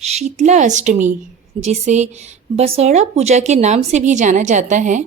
शीतला अष्टमी, जिसे बसौड़ा पूजा के नाम से भी जाना जाता है,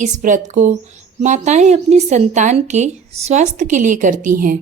इस व्रत को माताएं अपनी संतान के स्वास्थ्य के लिए करती हैं।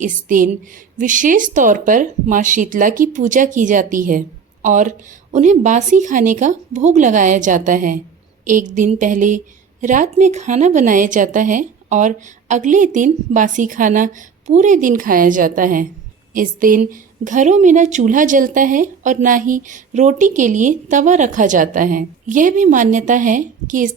इस दिन विशेष तौर पर माँ शीतला की पूजा की जाती है और उन्हें बासी खाने का भोग लगाया जाता है। एक दिन पहले रात में खाना बनाया जाता है और अगले दिन बासी खाना पूरे दिन खाया जाता है। इस दिन घरों में न चूल्हा जलता है और ना ही रोटी के लिए तवा रखा जाता है। यह भी मान्यता है कि इस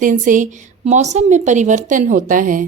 दिन से मौसम में परिवर्तन होता है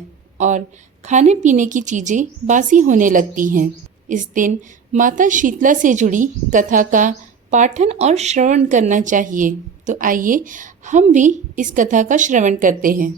और खाने पीने की चीज़ें बासी होने लगती हैं। इस दिन माता शीतला से जुड़ी कथा का पाठन और श्रवण करना चाहिए। तो आइए हम भी इस कथा का श्रवण करते हैं।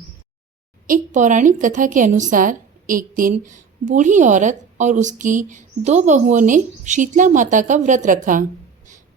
एक पौराणिक कथा के अनुसार एक दिन बूढ़ी औरत और उसकी 2 बहुओं ने शीतला माता का व्रत रखा।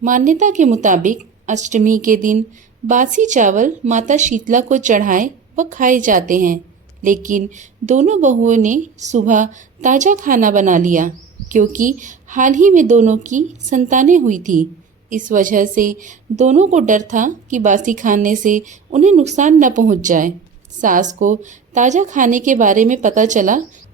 मान्यता के मुताबिक अष्टमी के दिन बासी चावल माता शीतला को चढ़ाए व खाए जाते हैं, लेकिन दोनों बहुओं ने सुबह ताज़ा खाना बना लिया क्योंकि हाल ही में दोनों की संतानें हुई थी। इस वजह से दोनों को डर था कि बासी खाने से उन्हें नुकसान न पहुंच जाए। सास को ताज़ा खाने के बारे में पता चला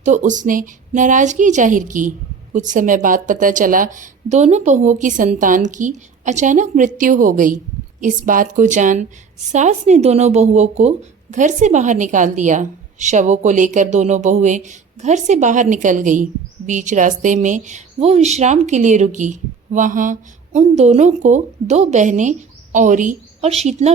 तो उसने नाराज़गी जाहिर की। कुछ समय बाद पता चला दोनों बहुओं की संतान की अचानक मृत्यु हो गई। इस बात को जान सास ने दोनों बहुओं को घर से बाहर निकाल दिया। शवों को लेकर दोनों बहुएं घर से बाहर निकल गई। बीच रास्ते में वो विश्राम के लिए रुकी। वहाँ उन दोनों को 2 बहनें औरी और शीतला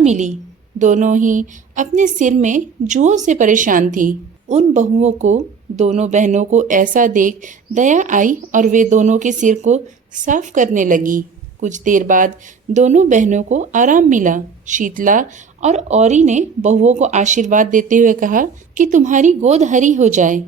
मिली। दोनों ही अपने सिर में जुओं से परेशान थी। उन बहुओं को दोनों बहनों को ऐसा देख दया आई और वे दोनों के सिर को साफ करने लगी। कुछ देर बाद दोनों बहनों को आराम मिला। शीतला और औरी ने बहुओं को आशीर्वाद देते हुए कहा कि तुम्हारी गोद हरी हो जाए।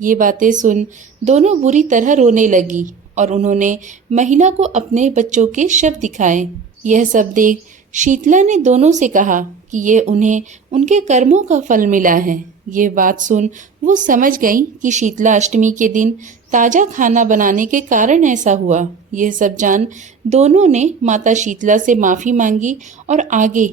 ये बातें सुन दोनों बुरी तरह रोने लगी और उन्होंने महिला को अपने बच्चों के शव दिखाए। यह सब देख शीतला ने दोनों से कहा कि ये उन्हें उनके कर्मों का फल मिला है। ये बात सुन वो समझ गई कि शीतला अष्टमी के दिन ताज़ा खाना बनाने के कारण ऐसा हुआ। यह सब जान दोनों ने माता शीतला से माफ़ी मांगी और आगे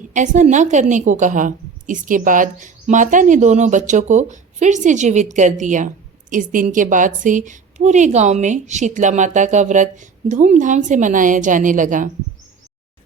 ऐसा न करने को कहा। इसके बाद माता ने दोनों बच्चों को फिर से जीवित कर दिया। इस दिन के बाद से पूरे गांव में शीतला माता का व्रत धूमधाम से मनाया जाने लगा।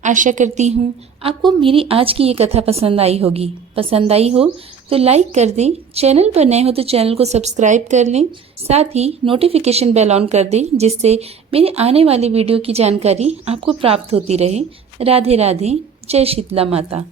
आशा करती हूँ आपको मेरी आज की ये कथा पसंद आई होगी। पसंद आई हो तो लाइक कर दें, चैनल पर नए हो तो चैनल को सब्सक्राइब कर लें, साथ ही नोटिफिकेशन बेल ऑन कर दें जिससे मेरे आने वाली वीडियो की जानकारी आपको प्राप्त होती रहे। राधे राधे, जय शीतला माता।